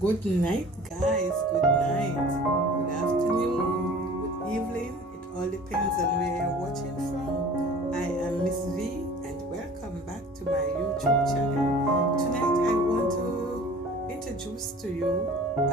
Good night, guys. Good night. Good afternoon. Good evening. It all depends on where you're watching from. I am Miss V, and welcome back to my YouTube channel. Tonight, I want to introduce to you a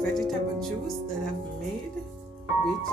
vegetable juice that I've made, which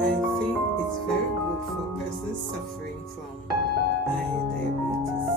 I think is very good for persons suffering from diabetes.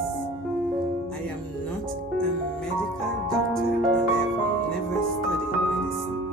I am not a medical doctor and I have never studied medicine,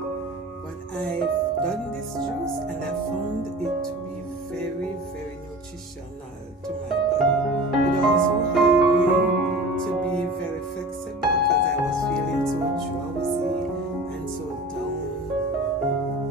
but I've done this juice and I found it to be very, very nutritional to my body. It also helped me to be very flexible because I was feeling so drowsy and so down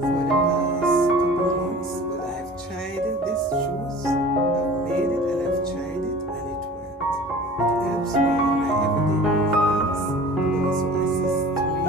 for the past couple months. But I've tried this juice, I've made it and I've tried it and it worked. It helps me in my everyday movements. It also assists me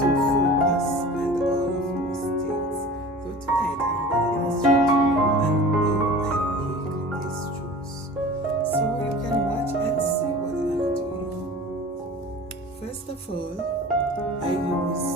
to focus and all of those things. So tonight I'm going to illustrate to you and how I make this juice. So you can watch and see what I'm doing. First of all, I use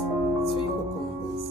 3 cucumbers.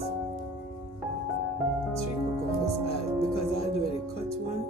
3 cucumbers because I already cut one,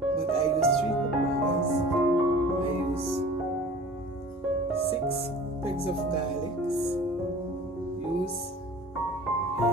but I use 3 cucumbers. I use 6 sprigs of garlic. Use 2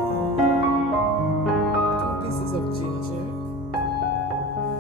pieces of ginger,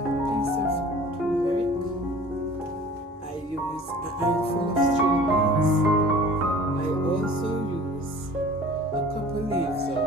2 pieces of turmeric. I use a handful of string beans. I also use a couple leaves of,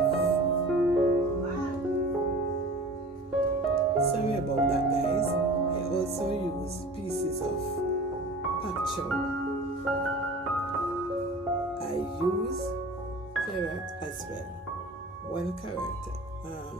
sorry about that, guys. I also use pieces of pak chow. I use carrot as well. 1 carrot.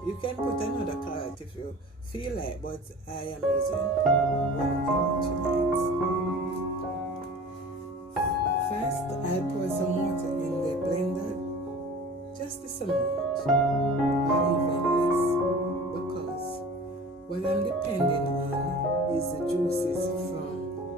You can put another carrot if you feel like, but I am using 1 carrot tonight. First, I'll pour some water in the blender, just this amount, or even less, because what I'm depending on is the juices from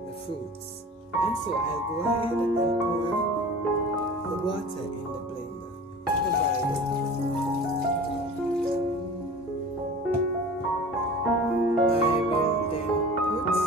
the fruits. And so I'll go ahead and pour the water in the blender, provided I will then put the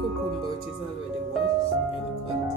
cucumber, which is already washed and cut,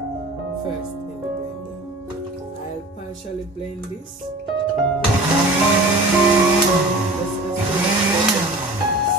first in the blender. I'll partially blend this.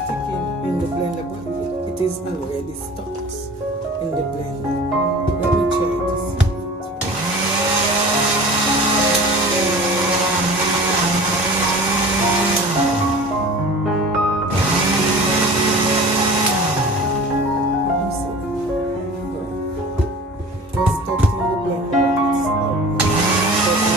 Sticking in the blender, but it is already stuck in the blender. Let me try to see.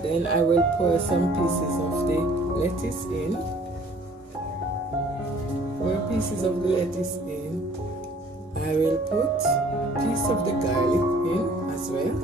Then I will pour some pieces of the lettuce in. 4 pieces of the lettuce in. I will put a piece of the garlic in as well,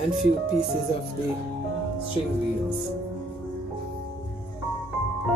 and few pieces of the string beans. I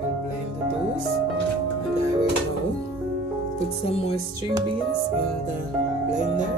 will blend those. Put some more string beans in the blender,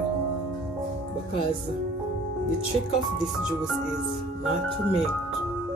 because the trick of this juice is not to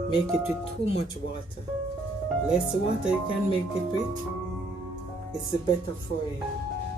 make it with too much water. Less water you can make it with, it's better for you.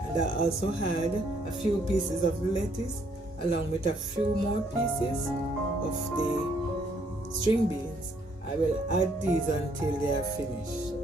And I also had a few pieces of lettuce along with a few more pieces of the string beans. I will add these until they are finished,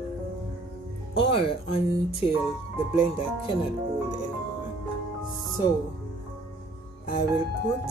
or until the blender cannot hold anymore. So I will put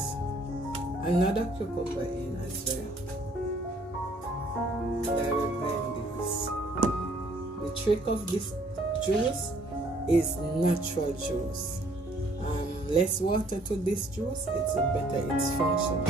another cucumber in as well, and I will blend this. The trick of this juice is natural juice. Less water to this juice, it's better its function.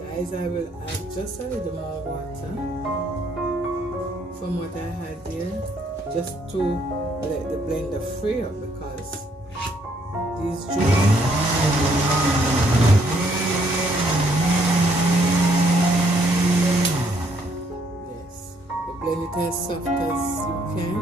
Guys, I will add just a little more water from what I had there, just to let the blender free up, because these yes, you blend it as soft as you can.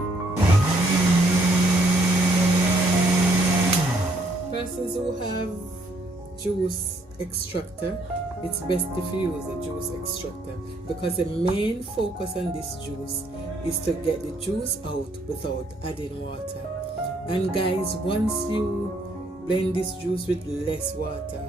Persons who have juice extractor, it's best if you use a juice extractor, because the main focus on this juice is to get the juice out without adding water. And guys, once you blend this juice with less water,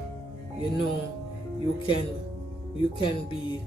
you know, you can be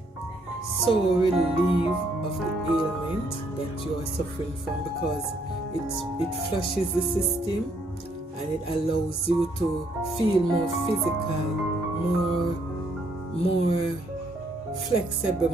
so relieved of the ailment that you are suffering from, because it flushes the system and it allows you to feel more physical, more flexible,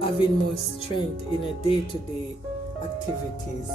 having more strength in a day-to-day activities.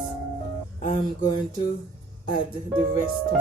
I'm going to add the rest of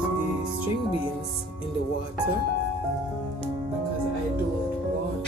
the string beans in the water, because I don't want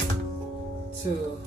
to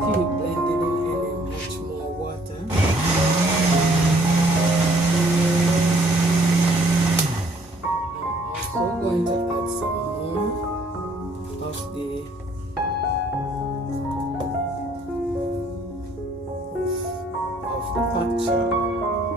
keep blending in any much more water. I'm also going to add some more of the facture.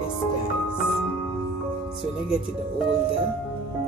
Yes, guys. So when you get it older,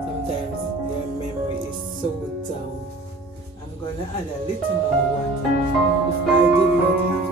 sometimes your memory is so down. I'm going to add a little more water. If I did not have